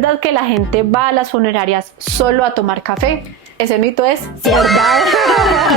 verdad que la gente va a las funerarias solo a tomar café? Ese mito es verdad.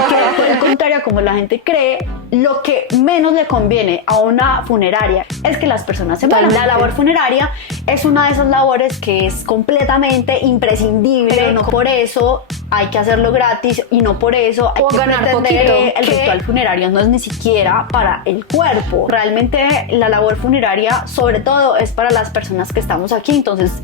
Que por el contrario, como la gente cree, lo que menos le conviene a una funeraria es que las personas se mueran. La labor funeraria es una de esas labores que es completamente imprescindible, pero no por eso hay que hacerlo gratis y no por eso hay que ganar poquito. El ritual funerario no es ni siquiera para el cuerpo. Realmente la labor funeraria sobre todo es para las personas que estamos aquí, entonces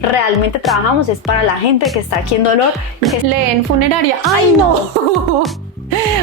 realmente trabajamos es para la gente que está aquí en dolor, que leen funeraria. ¡Ay, no!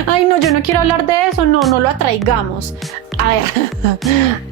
Ay, no, yo no quiero hablar de eso. No lo atraigamos. A ver,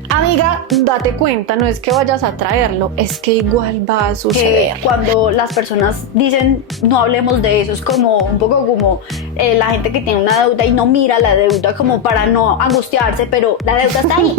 amiga, date cuenta, no es que vayas a traerlo, es que igual va a suceder. Que cuando las personas dicen no hablemos de eso, es como un poco como la gente que tiene una deuda y no mira la deuda como para no angustiarse, pero la deuda está ahí.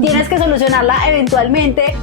Tienes que solucionarla eventualmente.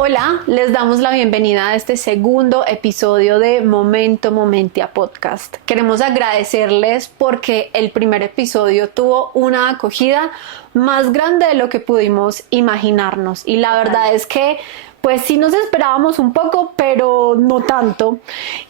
Hola, les damos la bienvenida a este segundo episodio de Momento Momentia Podcast. Queremos agradecerles porque el primer episodio tuvo una acogida más grande de lo que pudimos imaginarnos y la verdad es que pues sí nos esperábamos un poco, pero no tanto.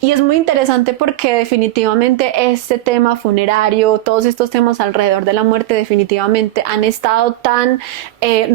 Y es muy interesante porque definitivamente este tema funerario, todos estos temas alrededor de la muerte definitivamente han estado tan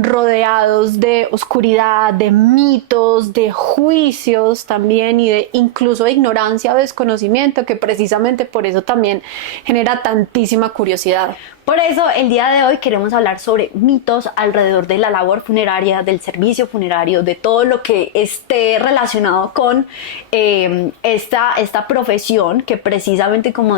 rodeados de oscuridad, de mitos, de juicios también y de incluso de ignorancia o desconocimiento, que precisamente por eso también genera tantísima curiosidad. Por eso el día de hoy queremos hablar sobre mitos alrededor de la labor funeraria, del servicio funerario, de todo lo que esté relacionado con esta profesión que precisamente, como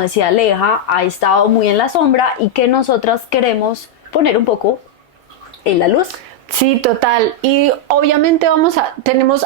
decía Aleja, ha estado muy en la sombra y que nosotras queremos poner un poco en la luz. Sí, total. Y obviamente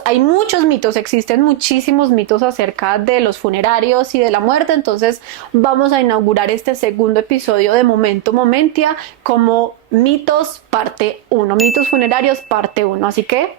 hay muchos mitos, existen muchísimos mitos acerca de los funerarios y de la muerte, entonces vamos a inaugurar este segundo episodio de Momento Momentia como mitos parte 1, mitos funerarios parte 1, así que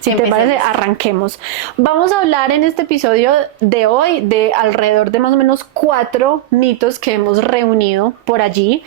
si te parece, arranquemos. Vamos a hablar en este episodio de hoy de alrededor de más o menos 4 mitos que hemos reunido por allí.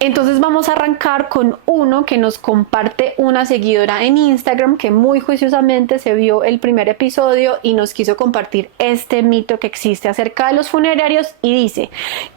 Entonces vamos a arrancar con uno que nos comparte una seguidora en Instagram que muy juiciosamente se vio el primer episodio y nos quiso compartir este mito que existe acerca de los funerarios y dice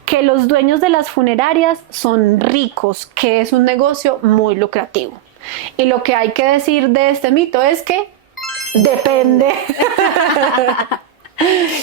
que los dueños de las funerarias son ricos, que es un negocio muy lucrativo. Y lo que hay que decir de este mito es que depende.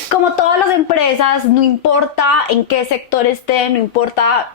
Como todas las empresas, no importa en qué sector esté, no importa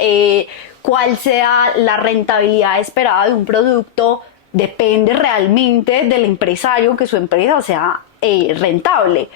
cuál sea la rentabilidad esperada de un producto, depende realmente del empresario que su empresa sea rentable.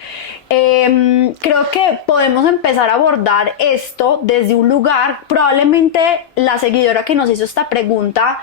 Creo que podemos empezar a abordar esto desde un lugar, probablemente la seguidora que nos hizo esta pregunta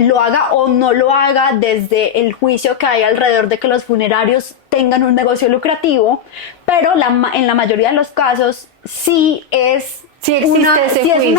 lo haga o no lo haga desde el juicio que hay alrededor de que los funerarios tengan un negocio lucrativo, pero en la mayoría de los casos sí existe una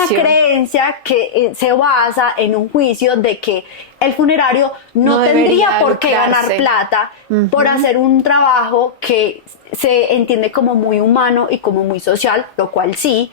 creencia que se basa en un juicio de que el funerario no tendría por qué ganar plata por hacer un trabajo que se entiende como muy humano y como muy social, lo cual sí,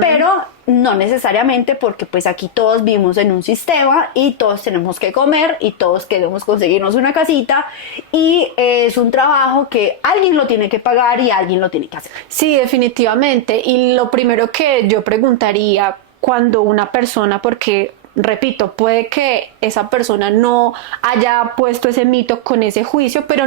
pero no necesariamente, porque pues aquí todos vivimos en un sistema y todos tenemos que comer y todos queremos conseguirnos una casita y es un trabajo que alguien lo tiene que pagar y alguien lo tiene que hacer. Sí, definitivamente. Y lo primero que yo preguntaría cuando una persona, porque repito, puede que esa persona no haya puesto ese mito con ese juicio, pero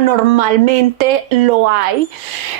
normalmente lo hay.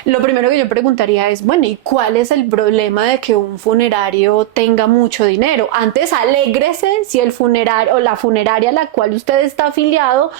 Lo primero que yo preguntaría es, bueno, ¿y cuál es el problema de que un funerario tenga mucho dinero? Antes, alégrese si el funerario o la funeraria a la cual usted está afiliado,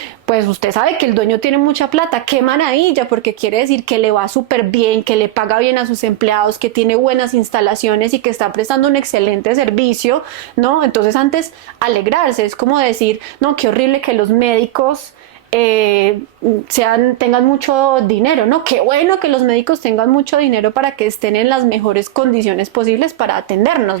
pues usted sabe que el dueño tiene mucha plata, qué maravilla, porque quiere decir que le va súper bien, que le paga bien a sus empleados, que tiene buenas instalaciones y que está prestando un excelente servicio, ¿no? Entonces antes alegrarse, es como decir, no, qué horrible que los médicos tengan mucho dinero, ¿no? Qué bueno que los médicos tengan mucho dinero para que estén en las mejores condiciones posibles para atendernos,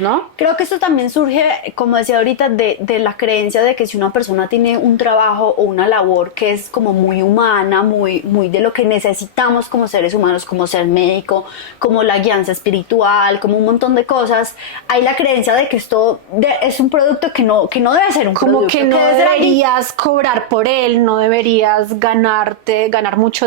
¿no? Creo que esto también surge, como decía ahorita, de la creencia de que si una persona tiene un trabajo o una labor que es como muy humana, muy de lo que necesitamos como seres humanos, como ser médico, como la guianza espiritual, como un montón de cosas, hay la creencia de que esto es un producto que no debe ser un como producto. que no deberías cobrar por él, no deberías ganar mucho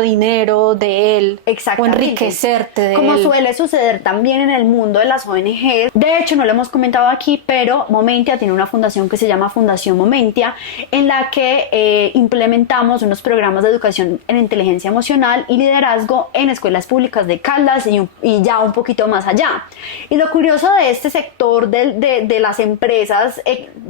dinero de él, o enriquecerte de como él. suele suceder también en el mundo de las ONGs. De hecho, no lo hemos comentado aquí, pero Momentia tiene una fundación que se llama Fundación Momentia, en la que implementamos unos programas de educación en inteligencia emocional y liderazgo en escuelas públicas de Caldas y ya un poquito más allá. Y lo curioso de este sector de las empresas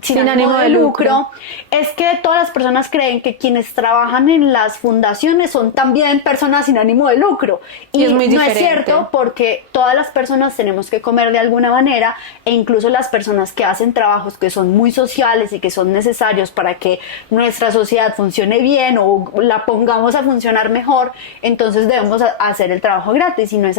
sin ánimo de lucro es que todas las personas creen que quienes trabajan en las fundaciones son también personas sin ánimo de lucro, y es muy no diferente. es cierto, porque todas las personas tenemos que comer de alguna manera, e incluso las personas que hacen trabajos que son muy sociales y que son necesarios para que nuestra sociedad funcione bien o la pongamos a funcionar mejor, entonces debemos hacer el trabajo gratis, y no es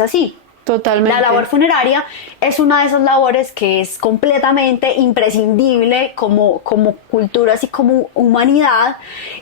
así. Totalmente. La labor funeraria es una de esas labores que es completamente imprescindible como cultura, así como humanidad,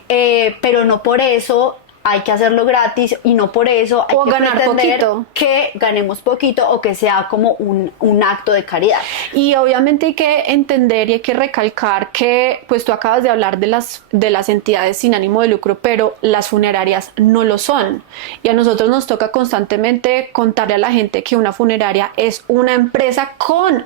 pero no por eso hay que hacerlo gratis, y no por eso hay que ganar pretender poquito. que ganemos poquito o que sea como un acto de caridad. Y obviamente hay que entender y hay que recalcar que, pues tú acabas de hablar de las entidades sin ánimo de lucro, pero las funerarias no lo son. Y a nosotros nos toca constantemente contarle a la gente que una funeraria es una empresa con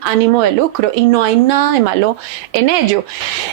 ánimo de lucro y no hay nada de malo en ello.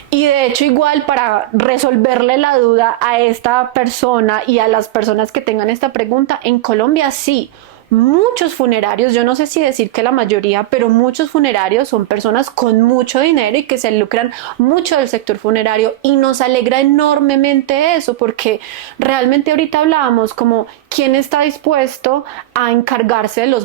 Y de hecho, igual, para resolverle la duda a esta persona y a las personas que tengan esta pregunta, en Colombia sí, muchos funerarios, yo no sé si decir que la mayoría, pero muchos funerarios son personas con mucho dinero y que se lucran mucho del sector funerario, y nos alegra enormemente eso, porque realmente ahorita hablábamos como quién está dispuesto a encargarse de los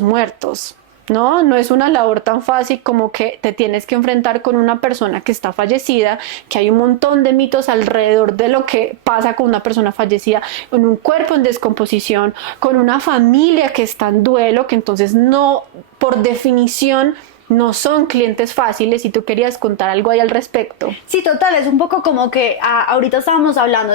muertos. No es una labor tan fácil como que te tienes que enfrentar con una persona que está fallecida, que hay un montón de mitos alrededor de lo que pasa con una persona fallecida, con un cuerpo en descomposición, con una familia que está en duelo, que entonces no, por definición, no son clientes fáciles. Y tú querías contar algo ahí al respecto. Sí, total, es un poco como que ahorita estábamos hablando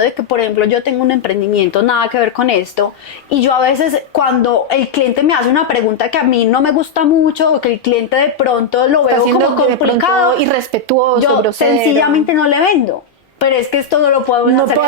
de que, por ejemplo, yo tengo un emprendimiento, nada que ver con esto, y yo a veces, cuando el cliente me hace una pregunta que a mí no me gusta mucho, o que el cliente de pronto lo Está veo siendo como complicado, irrespetuoso, yo grosero, sencillamente no le vendo. Pero es que esto no lo podemos hacer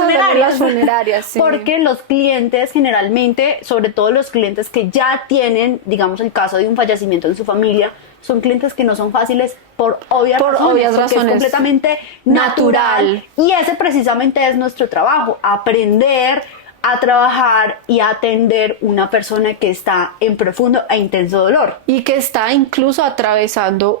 en las funerarias, sí. Porque los clientes generalmente, sobre todo los clientes que ya tienen, digamos, el caso de un fallecimiento en su familia, son clientes que no son fáciles por obvias razones. Es completamente natural. Y ese precisamente es nuestro trabajo: aprender a trabajar y a atender una persona que está en profundo e intenso dolor. Y que está incluso atravesando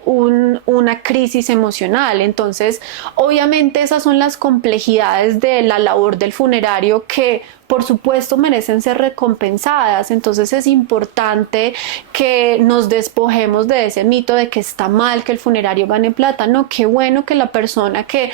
una crisis emocional. Entonces, obviamente esas son las complejidades de la labor del funerario, que por supuesto merecen ser recompensadas. Entonces es importante que nos despojemos de ese mito de que está mal que el funerario gane plata. No, qué bueno que la persona que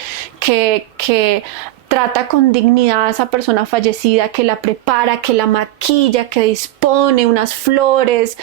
trata con dignidad a esa persona fallecida, que la prepara, que la maquilla, que dispone unas flores,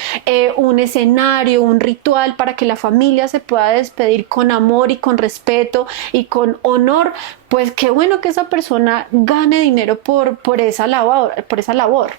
un escenario, un ritual para que la familia se pueda despedir con amor y con respeto y con honor. Pues qué bueno que esa persona gane dinero por esa labor.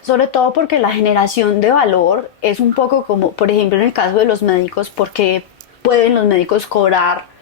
Sobre todo porque la generación de valor es un poco como, por ejemplo, en el caso de los médicos, porque pueden los médicos cobrar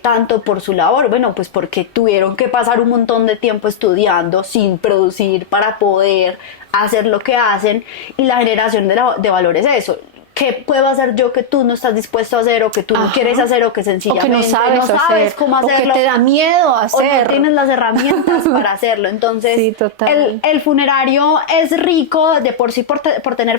tanto por su labor. Bueno, pues porque tuvieron que pasar un montón de tiempo estudiando sin producir para poder hacer lo que hacen, y la generación de valor es eso. ¿Qué puedo hacer yo que tú no estás dispuesto a hacer, o que tú no quieres hacer, o que sencillamente o que no sabes cómo hacerlo, o que te da miedo hacer, o no tienes las herramientas para hacerlo? Entonces, sí, total. El funerario es rico de por sí por tener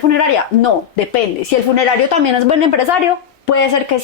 funeraria. No, depende. Si el funerario también es buen empresario, puede ser que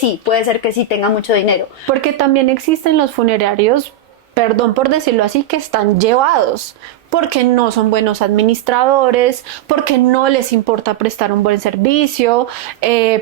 sí tenga mucho dinero. Porque también existen los funerarios, perdón por decirlo así, que están llevados, porque no son buenos administradores, porque no les importa prestar un buen servicio,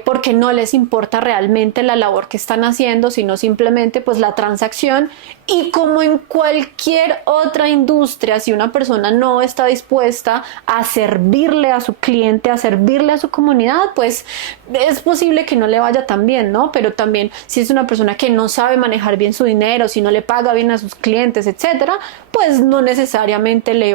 porque no les importa realmente la labor que están haciendo, sino simplemente pues la transacción. Y como en cualquier otra industria, si una persona no está dispuesta a servirle a su cliente, a servirle a su comunidad, pues es posible que no le vaya tan bien, ¿no? Pero también si es una persona que no sabe manejar bien su dinero, si no le paga bien a sus clientes, etcétera, pues no necesariamente le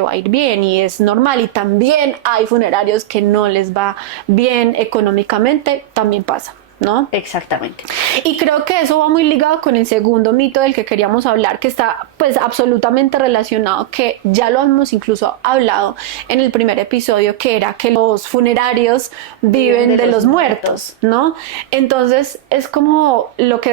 va a ir bien, y es normal. Y también hay funerarios que no les va bien económicamente, también pasa, ¿no? Exactamente. Y creo que eso va muy ligado con el segundo mito del que queríamos hablar, que está pues absolutamente relacionado, que ya lo hemos incluso hablado en el primer episodio, que era que los funerarios viven de los muertos, ¿no? Entonces es como lo que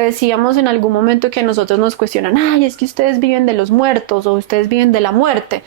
decíamos en algún momento, que nosotros nos cuestionan, ay, es que ustedes viven de los muertos o ustedes viven de la muerte.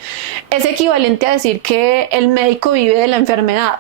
Es equivalente a decir que el médico vive de la enfermedad.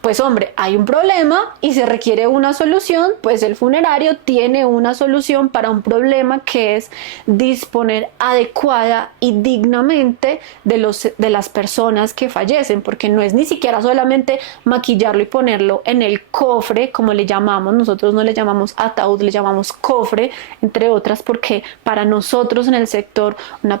Pues hombre, hay un problema y se requiere una solución, pues el funerario tiene una solución para un problema, que es disponer adecuada y dignamente de las personas que fallecen, porque no es ni siquiera solamente maquillarlo y ponerlo en el cofre, como le llamamos, nosotros no le llamamos ataúd, le llamamos cofre, entre otras, porque para nosotros en el sector una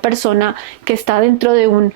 persona que está dentro de un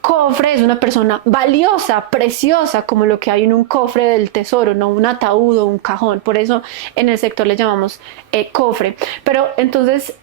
cofre es una persona valiosa, preciosa, como lo que hay en un cofre del tesoro, no un ataúd o un cajón. Por eso en el sector le llamamos cofre. Pero entonces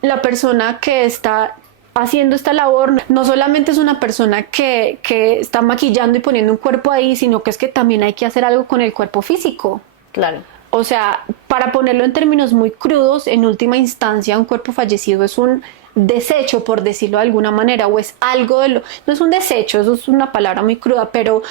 la persona que está haciendo esta labor no solamente es una persona que está maquillando y poniendo un cuerpo ahí, sino que es que también hay que hacer algo con el cuerpo físico. Claro. O sea, para ponerlo en términos muy crudos, en última instancia un cuerpo fallecido es un desecho, por decirlo de alguna manera, o es algo de lo, no es un desecho, eso es una palabra muy cruda, pero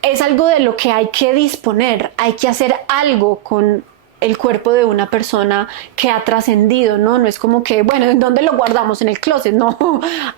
es algo de lo que hay que disponer, hay que hacer algo con el cuerpo de una persona que ha trascendido, ¿no? No es como que, bueno, ¿en dónde lo guardamos? En el closet, no,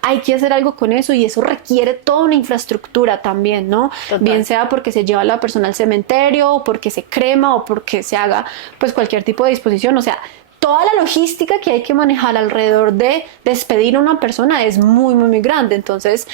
hay que hacer algo con eso, y eso requiere toda una infraestructura también, ¿no? Total. Bien sea porque se lleva a la persona al cementerio, o porque se crema, o porque se haga pues cualquier tipo de disposición, o sea, toda la logística que hay que manejar alrededor de despedir a una persona es muy, muy, muy grande. Entonces,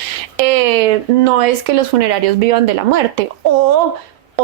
no es que los funerarios vivan de la muerte, o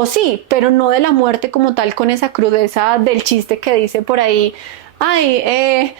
sí, pero no de la muerte como tal, con esa crudeza del chiste que dice por ahí, ay,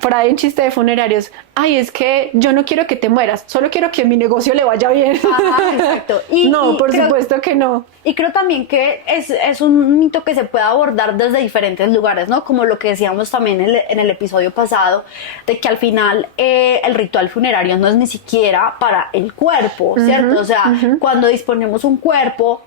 por ahí un chiste de funerarios, ay, es que yo no quiero que te mueras, solo quiero que mi negocio le vaya bien. Ajá, exacto. No, por supuesto que no. Y creo también que es un mito que se puede abordar desde diferentes lugares, ¿no? Como lo que decíamos también en el episodio pasado, de que al final el ritual funerario no es ni siquiera para el cuerpo, ¿cierto? O sea, cuando disponemos un cuerpo,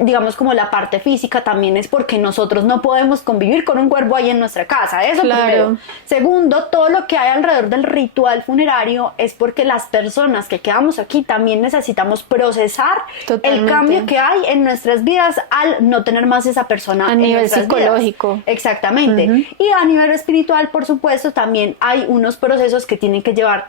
digamos, como la parte física, también es porque nosotros no podemos convivir con un cuerpo ahí en nuestra casa, eso Claro. primero. Segundo, todo lo que hay alrededor del ritual funerario es porque las personas que quedamos aquí también necesitamos procesar Totalmente. el cambio que hay en nuestras vidas al no tener más esa persona A en nivel nuestras psicológico. vidas. Exactamente. Y a nivel espiritual, por supuesto, también hay unos procesos que tienen que llevar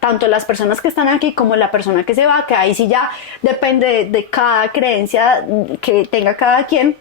tanto las personas que están aquí como la persona que se va, que ahí sí ya depende de cada creencia que tenga cada quien,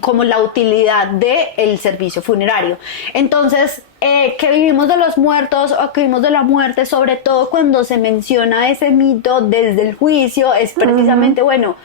como la utilidad del servicio funerario. Entonces, que vivimos de los muertos o que vivimos de la muerte, sobre todo cuando se menciona ese mito desde el juicio, es precisamente, bueno,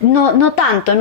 no tanto.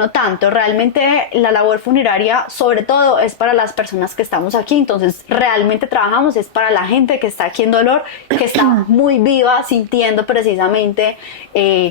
Realmente la labor funeraria, sobre todo, es para las personas que estamos aquí. Entonces, realmente trabajamos, es para la gente que está aquí en dolor, que está muy viva, sintiendo precisamente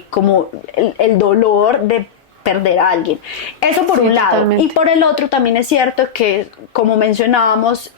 como el dolor de perder a alguien. Eso por un lado. Totalmente. Y por el otro también es cierto que, como mencionábamos,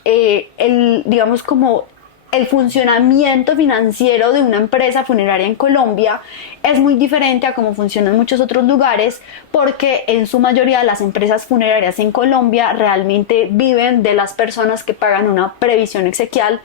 digamos como el funcionamiento financiero de una empresa funeraria en Colombia es muy diferente a cómo funciona en muchos otros lugares, porque en su mayoría las empresas funerarias en Colombia realmente viven de las personas que pagan una previsión exequial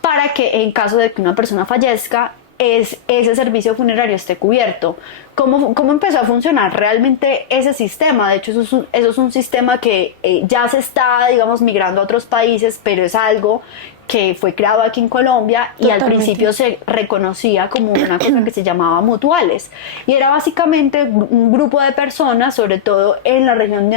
para que en caso de que una persona fallezca, ese servicio funerario esté cubierto. ¿Cómo empezó a funcionar realmente ese sistema? De hecho, eso es un sistema que ya se está, digamos, migrando a otros países, pero es algo que fue creado aquí en Colombia. Y al principio se reconocía como una cosa que se llamaba mutuales. Y era básicamente un grupo de personas, sobre todo en la región de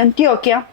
Antioquia,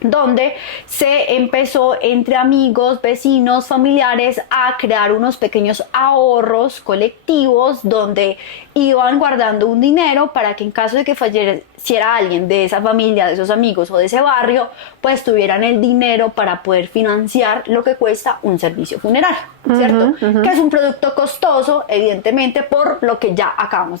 donde se empezó entre amigos, vecinos, familiares a crear unos pequeños ahorros colectivos donde iban guardando un dinero para que en caso de que falleciera alguien de esa familia, de esos amigos o de ese barrio, pues tuvieran el dinero para poder financiar lo que cuesta un servicio funerario, ¿cierto? Que es un producto costoso, evidentemente, por lo que ya acabamos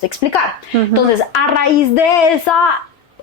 de explicar. Entonces, a raíz de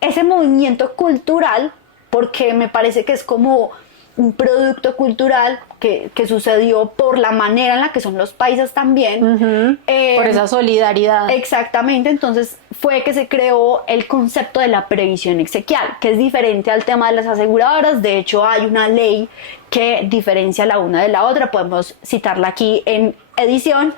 ese movimiento cultural, porque me parece que es como un producto cultural que sucedió por la manera en la que son los países también. Por esa solidaridad. Exactamente, entonces fue que se creó el concepto de la previsión exequial, que es diferente al tema de las aseguradoras. De hecho, hay una ley que diferencia la una de la otra, podemos citarla aquí en edición,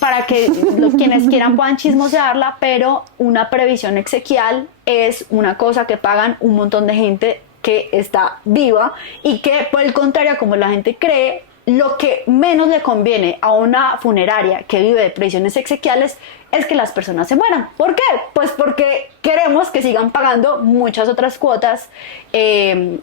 para que quienes quieran puedan chismosearla, pero una previsión exequial es una cosa que pagan un montón de gente que está viva y que, por el contrario, como la gente cree, lo que menos le conviene a una funeraria que vive de previsiones exequiales es que las personas se mueran. ¿Por qué? Pues porque queremos que sigan pagando muchas otras cuotas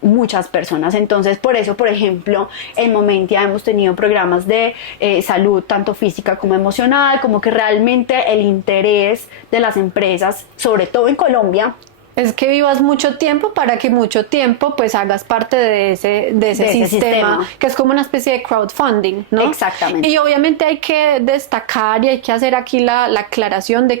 muchas personas. Entonces, por eso, por ejemplo, en Momentia hemos tenido programas de salud, tanto física como emocional, como que realmente el interés de las empresas, sobre todo en Colombia, es que vivas mucho tiempo para que mucho tiempo pues hagas parte de ese sistema, que es como una especie de crowdfunding, ¿no? Exactamente. Y obviamente hay que destacar y hay que hacer aquí la aclaración de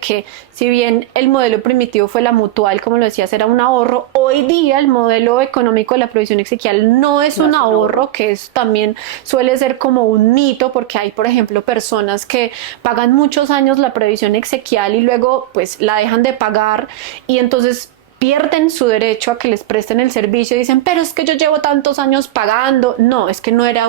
que si bien el modelo primitivo fue la mutual, como lo decías, era un ahorro, hoy día el modelo económico de la provisión exequial no es un ahorro, que es, también suele ser como un mito, porque hay, por ejemplo, personas que pagan muchos años la previsión exequial y luego pues la dejan de pagar y entonces pierden su derecho a que les presten el servicio y dicen, pero es que yo llevo tantos años pagando. No, es que no era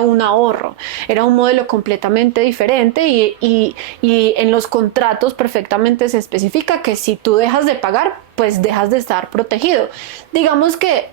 un ahorro, era un modelo completamente diferente y en los contratos perfectamente se especifica que si tú dejas de pagar, pues dejas de estar protegido. Digamos que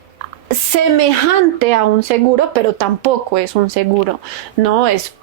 semejante a un seguro, pero tampoco es un seguro, ¿no? Es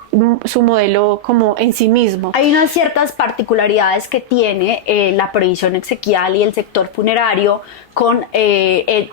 su modelo como en sí mismo. Hay unas ciertas particularidades que tiene la previsión exequial y el sector funerario con,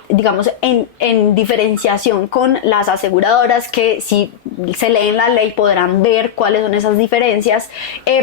digamos, en diferenciación con las aseguradoras, que si se leen la ley podrán ver cuáles son esas diferencias,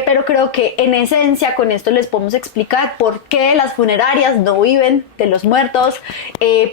pero creo que en esencia con esto les podemos explicar por qué las funerarias no viven de los muertos.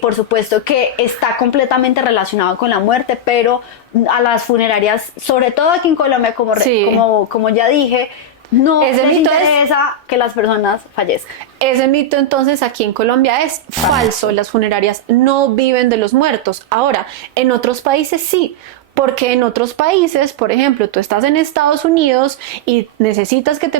Por supuesto que está completamente relacionado con la muerte, pero a las funerarias, sobre todo aquí en Colombia, como ya dije, no les interesa que las personas fallezcan. Ese mito entonces aquí en Colombia es falso, las funerarias no viven de los muertos. Ahora, en otros países sí, porque en otros países, por ejemplo, tú estás en Estados Unidos y necesitas que te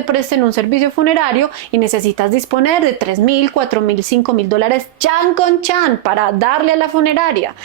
presten un servicio funerario y necesitas disponer de $3,000, $4,000, $5,000 chan con chan para darle a la funeraria.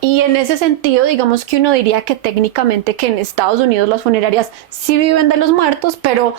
Y en ese sentido, digamos que uno diría que técnicamente que en Estados Unidos las funerarias sí viven de los muertos, pero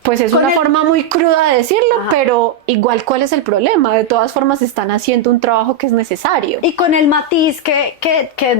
pues es una forma muy cruda de decirlo, pero igual, ¿cuál es el problema? De todas formas están haciendo un trabajo que es necesario. Y con el matiz que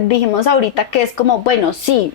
dijimos ahorita, que es como, bueno, sí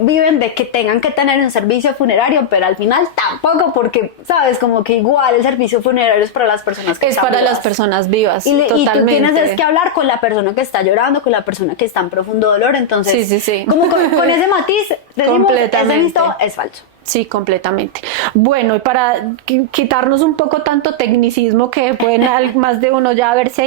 viven de que tengan que tener un servicio funerario, pero al final tampoco, porque, ¿sabes? Como que igual el servicio funerario es para las personas que están vivas. Es para las personas vivas, totalmente. Y tú tienes que hablar con la persona que está llorando, con la persona que está en profundo dolor, entonces, sí. Como con ese matiz, decimos, ese mito es falso. Sí, completamente. Bueno, y para quitarnos un poco tanto tecnicismo que pueden más de uno ya haberse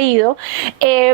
ido,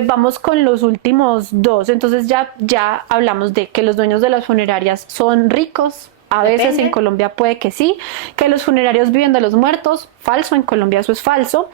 vamos con los últimos dos. Entonces ya hablamos de que los dueños de las funerarias son ricos. A veces en Colombia puede que sí, que los funerarios viven de los muertos, falso, en Colombia eso es falso.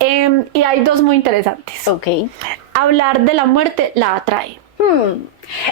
Y hay dos muy interesantes. Ok. Hablar de la muerte la atrae.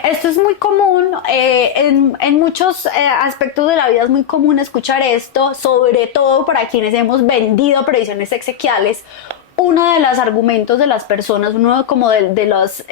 Esto es muy común, en muchos aspectos de la vida es muy común escuchar esto, sobre todo para quienes hemos vendido previsiones exequiales. Uno de los argumentos de las personas, uno como de los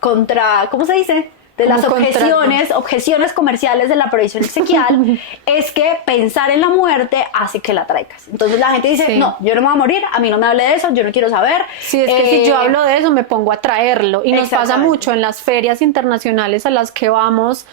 ¿cómo se dice? De las objeciones comerciales de la previsión exequial es que pensar en la muerte hace que la traigas. Entonces la gente dice, no, yo no me voy a morir, a mí no me hable de eso, yo no quiero saber. Sí, es que si yo hablo de eso me pongo a traerlo. Y nos pasa mucho en las ferias internacionales a las que vamos,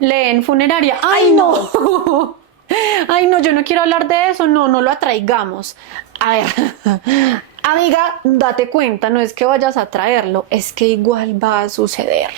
leen funeraria. ¡Ay, no! Ay, no, yo no quiero hablar de eso, no lo atraigamos. A ver, amiga, date cuenta, no es que vayas a traerlo, es que igual va a suceder.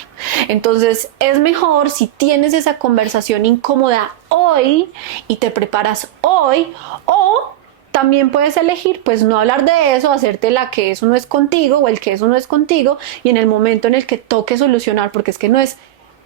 Entonces es mejor si tienes esa conversación incómoda hoy y te preparas hoy, o también puedes elegir pues no hablar de eso, hacerte la que eso no es contigo o el que eso no es contigo, y en el momento en el que toque solucionar, porque es que no es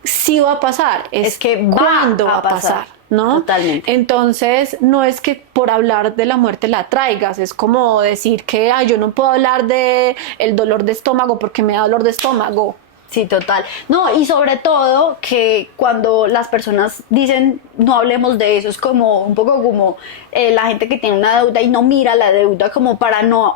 si va a pasar, es que va cuándo va a a pasar, ¿no? Totalmente. Entonces, no es que por hablar de la muerte la traigas, es como decir que yo no puedo hablar de el dolor de estómago porque me da dolor de estómago. Sí, total. No, y sobre todo que cuando las personas dicen no hablemos de eso, es como un poco como la gente que tiene una deuda y no mira la deuda como para no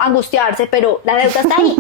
angustiarse, pero la deuda está ahí.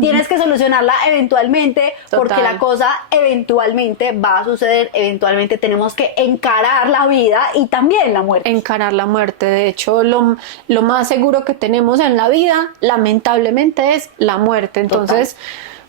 Tienes que solucionarla eventualmente. Total. Porque la cosa eventualmente va a suceder, eventualmente tenemos que encarar la vida y también la muerte. Encarar la muerte, de hecho lo más seguro que tenemos en la vida lamentablemente es la muerte, entonces total.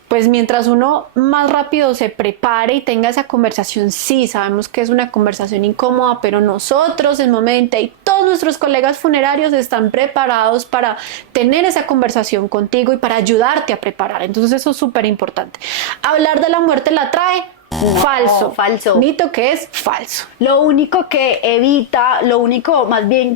Pues mientras uno más rápido se prepare y tenga esa conversación, sí, sabemos que es una conversación incómoda, pero nosotros en Momenta y todos nuestros colegas funerarios están preparados para tener esa conversación contigo y para ayudarte a preparar. Entonces eso es súper importante. Hablar de la muerte la trae. No, falso. Mito que es falso. Lo único que evita, lo único más bien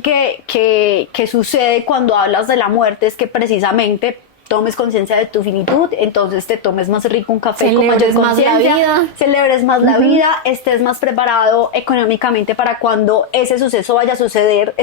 que sucede cuando hablas de la muerte es que precisamente tomes conciencia de tu finitud, entonces te tomes más rico un café con mayor conciencia, celebres más la vida, estés más preparado económicamente para cuando ese suceso vaya a suceder,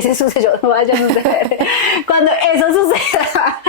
cuando eso suceda,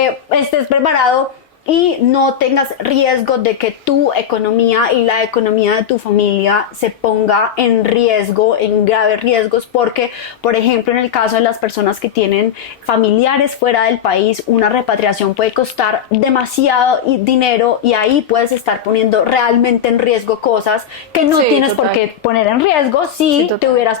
estés preparado y no tengas riesgo de que tu economía y la economía de tu familia se ponga en riesgo, en graves riesgos, porque, por ejemplo, en el caso de las personas que tienen familiares fuera del país, una repatriación puede costar demasiado dinero y ahí puedes estar poniendo realmente en riesgo cosas que no tienes por qué poner en riesgo si te hubieras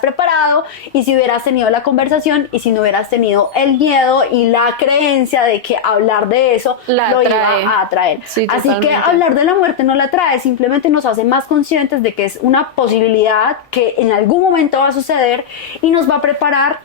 preparado y si hubieras tenido la conversación y si no hubieras tenido el miedo y la creencia de que hablar de eso lo iba a atraer. Sí, así que hablar de la muerte no la atrae, simplemente nos hace más conscientes de que es una posibilidad que en algún momento va a suceder y nos va a preparar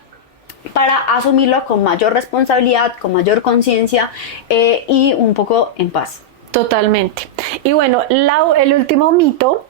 para asumirlo con mayor responsabilidad, con mayor conciencia y un poco en paz. Totalmente. Y bueno, el último mito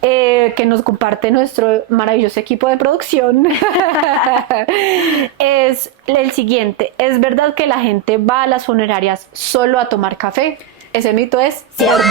que nos comparte nuestro maravilloso equipo de producción es el siguiente: ¿es verdad que la gente va a las funerarias solo a tomar café? Ese mito es cierto.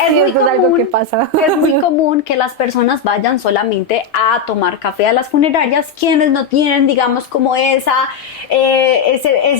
Es algo que pasa. Es muy común que las personas vayan solamente a tomar café a las funerarias, quienes no tienen, digamos, como ese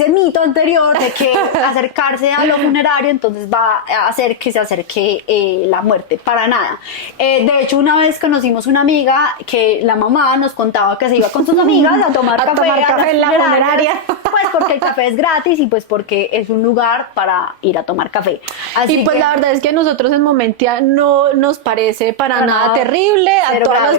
mito anterior de que acercarse a lo funerario entonces va a hacer que se acerque la muerte. Para nada. De hecho, una vez conocimos una amiga que la mamá nos contaba que se iba con sus amigas a tomar café en la funeraria. Pues porque el café es gratis y pues porque es un lugar para ir a tomar café. Así y pues la verdad es que a nosotros en Momentia no nos parece para nada terrible. A todas las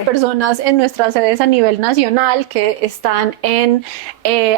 personas en nuestras sedes a nivel nacional que están en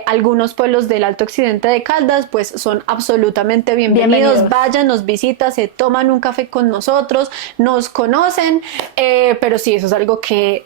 algunos pueblos del Alto Occidente de Caldas, pues son absolutamente bienvenidos. Vayan, nos visitan, se toman un café con nosotros, nos conocen, pero sí, eso es algo que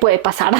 puede pasar.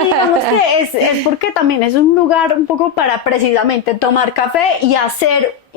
Y digamos que es porque también es un lugar un poco para precisamente tomar café y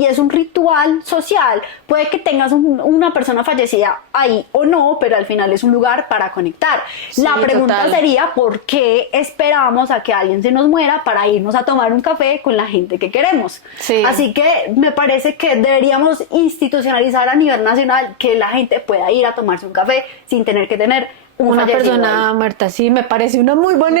es un ritual social. Puede que tengas una persona fallecida ahí o no, pero al final es un lugar para conectar. Sí, la pregunta sería, ¿por qué esperamos a que alguien se nos muera para irnos a tomar un café con la gente que queremos? Sí. Así que me parece que deberíamos institucionalizar a nivel nacional que la gente pueda ir a tomarse un café sin tener que tener una persona muerta. Sí, me parece una muy buena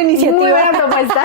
iniciativa. Muy buena propuesta.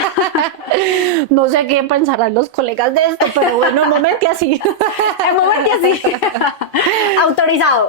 No sé qué pensarán los colegas de esto, pero bueno, en Momentia así. En Momentia sí. Autorizado.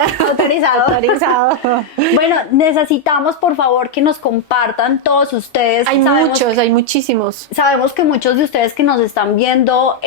Bueno, necesitamos por favor que nos compartan todos ustedes. Hay muchísimos. Sabemos que muchos de ustedes que nos están viendo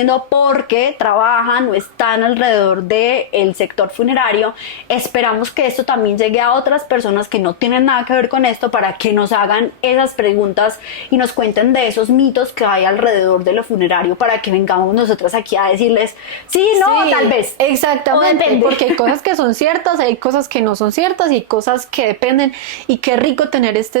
porque trabajan o están alrededor del sector funerario. Esperamos que esto también llegue a otras personas que no tienen nada que ver con esto, para que nos hagan esas preguntas y nos cuenten de esos mitos que hay alrededor de lo funerario, para que vengamos nosotros aquí a decirles sí, no, tal vez. Exactamente, porque hay cosas que son ciertas, hay cosas que no son ciertas y cosas que dependen, y qué rico tener este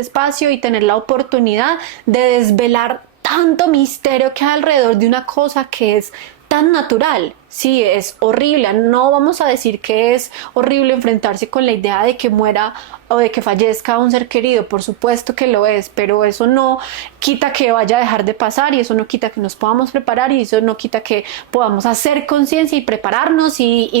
espacio y tener la oportunidad de desvelar tanto misterio que hay alrededor de una cosa que es tan natural. Sí, es horrible. No vamos a decir que es horrible enfrentarse con la idea de que muera o de que fallezca un ser querido. Por supuesto que lo es, pero eso no quita que vaya a dejar de pasar, y eso no quita que nos podamos preparar, y eso no quita que podamos hacer conciencia y prepararnos y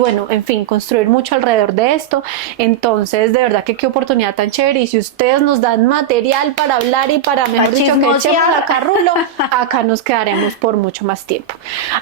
bueno, en fin, construir mucho alrededor de esto. Entonces, de verdad que qué oportunidad tan chévere, y si ustedes nos dan material para hablar y para, mejor dicho, que echemos la carrulo, acá nos quedaremos por mucho más tiempo.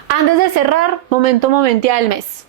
Antes de cerrar, momentia del mes.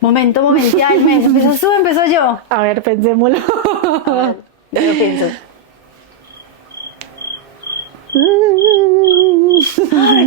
Momentia del mes. ¿Empiezas tú o empiezo yo? A ver, pensémoslo. Yo lo pienso.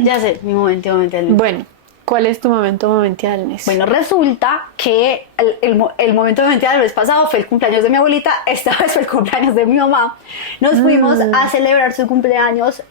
Ya sé, mi momento del mes. Bueno, ¿cuál es tu momentia del mes? Bueno, resulta que el momento del mes pasado fue el cumpleaños de mi abuelita, esta vez fue el cumpleaños de mi mamá. Nos fuimos a celebrar su cumpleaños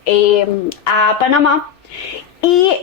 a Panamá. Y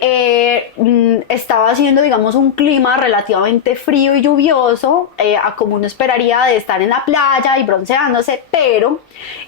estaba haciendo, digamos, un clima relativamente frío y lluvioso, a como uno esperaría de estar en la playa y bronceándose, pero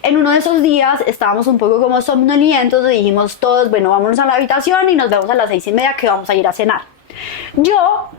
en uno de esos días estábamos un poco como somnolientos y dijimos todos, bueno, vámonos a la habitación y nos vemos a las 6:30 que vamos a ir a cenar. Yo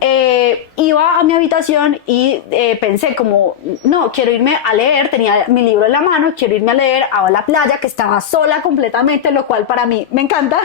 iba a mi habitación y pensé como, no, quiero irme a leer, tenía mi libro en la mano, quiero irme a leer a la playa, que estaba sola completamente, lo cual para mí me encanta.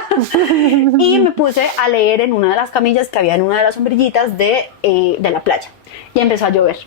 Y me puse a leer en una de las camillas que había en una de las sombrillitas de la playa, y empezó a llover.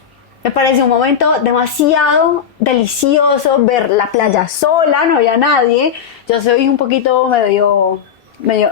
Me pareció un momento demasiado delicioso ver la playa sola, no había nadie. Yo soy un poquito medio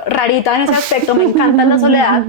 rarita en ese aspecto, me encanta la soledad,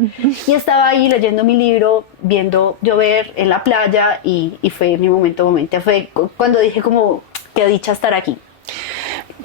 y estaba ahí leyendo mi libro, viendo llover en la playa, y fue mi momento, fue cuando dije como, qué dicha estar aquí.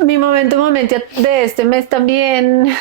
Mi momento de este mes también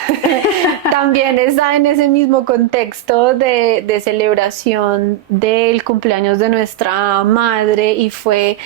está en ese mismo contexto de celebración del cumpleaños de nuestra madre, y fue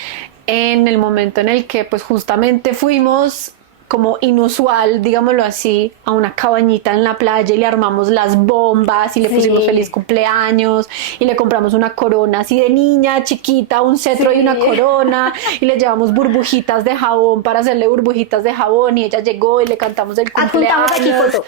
en el momento en el que pues justamente fuimos como inusual, digámoslo así, a una cabañita en la playa, y le armamos las bombas y le pusimos feliz cumpleaños, y le compramos una corona así de niña chiquita, un cetro y una corona, y le llevamos burbujitas de jabón para hacerle burbujitas de jabón, y ella llegó y le cantamos el cumpleaños. Aquí foto.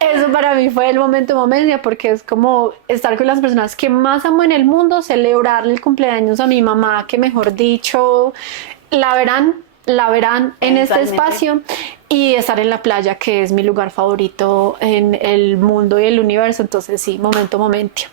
Eso para mí fue el momento, porque es como estar con las personas que más amo en el mundo, celebrarle el cumpleaños a mi mamá, que mejor dicho, la verán en este espacio, y estar en la playa, que es mi lugar favorito en el mundo y el universo. Entonces sí, momentio.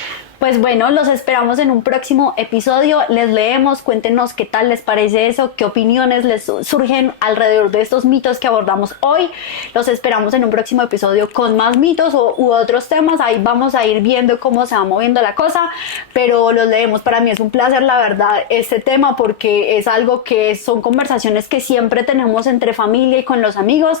Pues bueno, los esperamos en un próximo episodio, les leemos, cuéntenos qué tal les parece eso, qué opiniones les surgen alrededor de estos mitos que abordamos hoy. Los esperamos en un próximo episodio con más mitos u otros temas, ahí vamos a ir viendo cómo se va moviendo la cosa, pero los leemos. Para mí es un placer, la verdad, este tema, porque es algo que son conversaciones que siempre tenemos entre familia y con los amigos,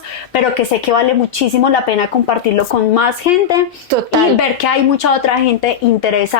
pero que sé que vale muchísimo la pena compartirlo con más gente. Total. Y ver que hay mucha otra gente interesada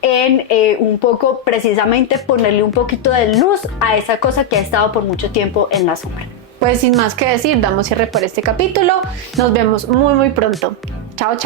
en un poco, precisamente, ponerle un poquito de luz a esa cosa que ha estado por mucho tiempo en la sombra. Pues sin más que decir, damos cierre por este capítulo. Nos vemos muy pronto. Chao.